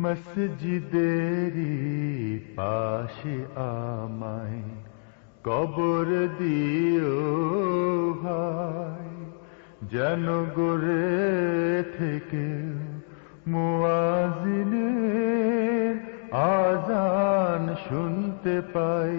মসজিদেরি পাশে আমায় কবর দিও ভাই, যেন গড়ে থেকে মুয়াজ্জিনের আযান শুনতে পাই।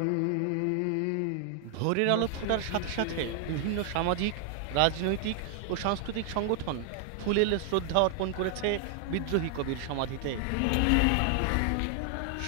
ভোরের আলো ফোটার সাথে সাথে বিভিন্ন সামাজিক, রাজনৈতিক ও সাংস্কৃতিক সংগঠন ফুলেল শ্রদ্ধা অর্পণ করেছে বিদ্রোহী কবির সমাধিতে।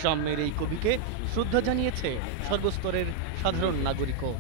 সাম্যের এই কবিকে শ্রদ্ধা জানিয়েছে সর্বস্তরের সাধারণ নাগরিকও।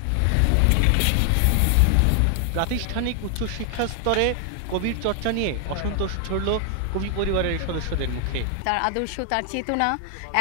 প্রাতিষ্ঠানিক উচ্চশিক্ষা স্তরে কবির চর্চা নিয়ে অসন্তোষ ছড়ল কবি পরিবারের সদস্যদের মুখে। তার আদর্শ, তার চেতনা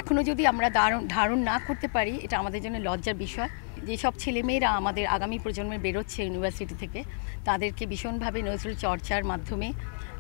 এখনো যদি আমরা ধারণ না করতে পারি, এটা আমাদের জন্য লজ্জার বিষয়। যেসব ছেলেমেয়েরা আমাদের আগামী প্রজন্মে বেরোচ্ছে ইউনিভার্সিটি থেকে, তাদেরকে ভীষণভাবে নজরুল চর্চার মাধ্যমে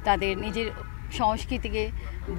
তাদের নিজের সংস্কৃতিকে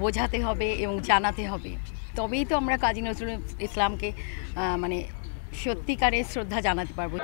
বোঝাতে হবে এবং জানাতে হবে। তবেই তো আমরা কাজী নজরুল ইসলামকে সত্যিকারের শ্রদ্ধা জানাতে পারবো।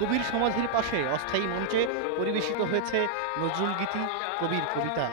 কবির সমাধির পাশে অস্থায়ী মঞ্চে পরিবেশিত হয়েছে নজরুল গীতি, কবির কবিতা।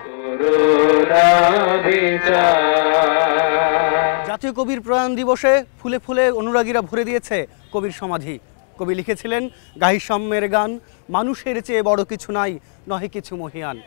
জাতীয় কবির প্রয়াণ দিবসে ফুলে ফুলে অনুরাগীরা ভরে দিয়েছে কবির সমাধি। কবি লিখেছিলেন, গাহি সাম্যের গান, মানুষের চেয়ে বড় কিছু নাই, নহে কিছু মহিয়ান।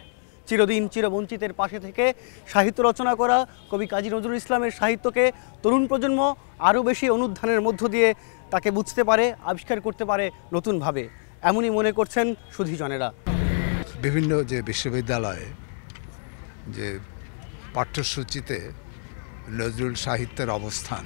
চিরদিন চিরবঞ্চিতের পাশে থেকে সাহিত্য রচনা করা কবি কাজী নজরুল ইসলামের সাহিত্যকে তরুণ প্রজন্ম আরও বেশি অনুধ্যানের মধ্য দিয়ে তাকে বুঝতে পারে, আবিষ্কার করতে পারে নতুনভাবে, এমনই মনে করছেন সুধীজনেরা। বিভিন্ন যে বিশ্ববিদ্যালয়ে যে পাঠ্যসূচিতে নজরুল সাহিত্যের অবস্থান,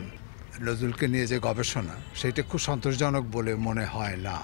নজরুলকে নিয়ে যে গবেষণা, সেটা খুব সন্তোষজনক বলে মনে হয় না।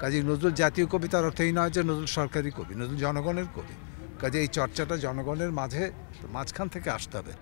কাজে নজরুল জাতীয় কবি তার অর্থ এই নয় যে নজরুল সরকারি কবি, নজরুল জনগণের কবি। কাজে এই চর্চাটা জনগণের মাঝখান থেকে আসতে হবে।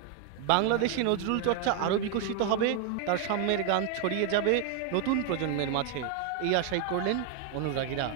বাংলাদেশি নজরুল চর্চা আরও বিকশিত হবে, তার সাম্যের গান ছড়িয়ে যাবে নতুন প্রজন্মের মাঝে, এই আশাই করলেন অনুরাগীরা।